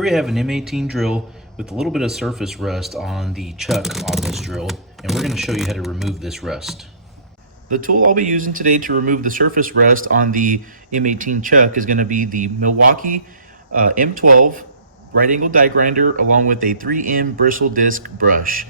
Here we have an M18 drill with a little bit of surface rust on the chuck on this drill, and we're going to show you how to remove this rust. The tool I'll be using today to remove the surface rust on the M18 chuck is going to be the Milwaukee M12 right angle die grinder along with a 3M bristle disc brush.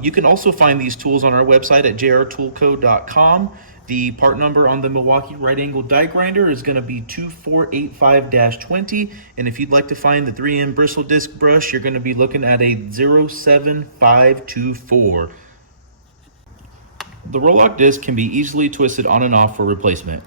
You can also find these tools on our website at jrtoolco.com. The part number on the Milwaukee right angle die grinder is going to be 2485-20, and if you'd like to find the 3M bristle disc brush, you're going to be looking at a 07524. The roll-lock disc can be easily twisted on and off for replacement.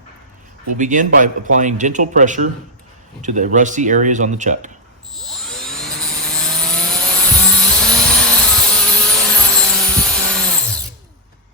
We'll begin by applying gentle pressure to the rusty areas on the chuck.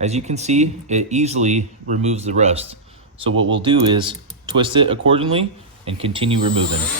As you can see, it easily removes the rust. So what we'll do is twist it accordingly and continue removing it.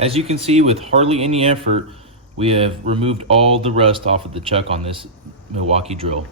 As you can see, with hardly any effort, we have removed all the rust off of the chuck on this Milwaukee drill.